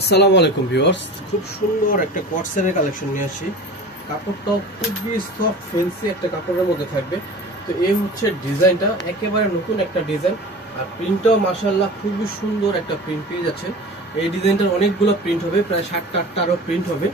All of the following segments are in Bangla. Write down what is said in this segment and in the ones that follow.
আসসালামু আলাইকুম ভিউয়ার্স, খুব সুন্দর একটা কটসের কালেকশন নিয়ে আসি। কাপড়টাও খুবই সফট ফেন্সি একটা কাপড়ের মধ্যে থাকবে। তো এই হচ্ছে ডিজাইনটা, একেবারে নতুন একটা ডিজাইন। আর প্রিন্টটাও মাশাআল্লাহ খুবই সুন্দর একটা প্রিন্ট পেয়ে যাচ্ছে। এই ডিজাইনটার অনেকগুলো প্রিন্ট হবে, প্রায় 60-80টা আরও প্রিন্ট হবে।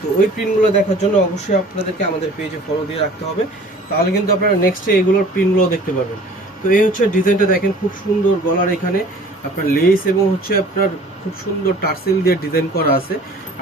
তো ওই প্রিন্টগুলো দেখার জন্য অবশ্যই আপনাদেরকে আমাদের পেজে ফলো দিয়ে রাখতে হবে, তাহলে কিন্তু আপনারা নেক্সটে এগুলোর প্রিন্টগুলো দেখতে পারবেন। তো এই হচ্ছে ডিজাইনটা, দেখেন খুব সুন্দর গলার এখানে আপনার লেস এবং হচ্ছে আপনার খুব সুন্দর টার্সেল দিয়ে ডিজাইন করা আছে।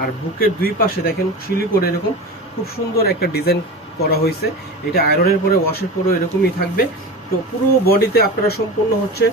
আর বুকের দুই পাশে দেখেন শিলি করে এরকম খুব সুন্দর একটা ডিজাইন করা হয়েছে। এটা আয়রনের পরে ওয়াশের পরে এরকমই থাকবে। তো পুরো বডিতে আপনারা সম্পূর্ণ হচ্ছে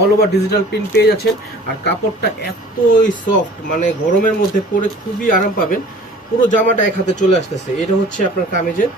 অল ওভার ডিজিটাল প্রিন্ট পেয়ে যাচ্ছেন। আর কাপড়টা এতই সফট, মানে গরমের মধ্যে পরে খুবই আরাম পাবেন। পুরো জামাটা এক হাতে চলে আসতেছে। এটা হচ্ছে আপনার কামিজের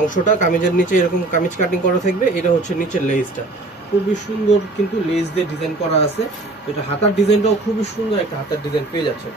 অংশটা, কামিজের নিচে এরকম কামিজ কাটিং করা থাকবে। এটা হচ্ছে নিচের লেসটা, খুবই সুন্দর কিন্তু লেস দিয়ে ডিজাইন করা আছে। এটা হাতার ডিজাইনটাও খুবই সুন্দর একটা হাতার ডিজাইন পেয়ে যাচ্ছে।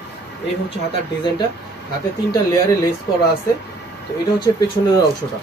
এই হচ্ছে হাতার ডিজাইনটা, হাতে 3টা লেয়ারে লেস করা আছে। তো এটা হচ্ছে পেছনের অংশটা।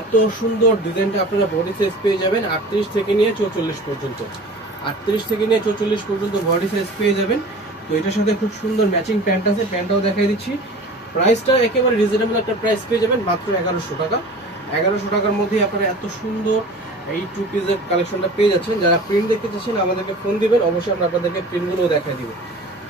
এত সুন্দর ডিজাইনটা আপনারা বডি সাইজ পেয়ে যাবেন 38 থেকে নিয়ে 44 পর্যন্ত। 38 থেকে নিয়ে 44 পর্যন্ত বডি সাইজ পেয়ে যাবেন। তো এটার সাথে খুব সুন্দর ম্যাচিং প্যান্ট আছে, প্যান্টটাও দেখাই দিচ্ছি। প্রাইসটা একেবারে রিজনেবল একটা প্রাইস পেয়ে যাবেন, মাত্র 1100 টাকা। 1100 টাকার মধ্যেই আপনারা এত সুন্দর এই টু পিসের কালেকশনটা পেয়ে যাচ্ছেন। যারা প্রিন্ট দেখতে চাচ্ছেন আমাদেরকে ফোন দিবেন, অবশ্যই আমরা আপনাদেরকে প্রিন্টগুলোও দেখাই দিব।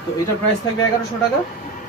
তো এটার প্রাইস থাকবে 1100 টাকা।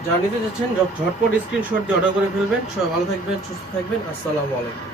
যারা নিতে চাচ্ছেন ঝটপট স্ক্রিনশট দিয়ে অর্ডার করে ফেলবেন। সবাই ভালো থাকবেন, সুস্থ থাকবেন। আসসালামু আলাইকুম।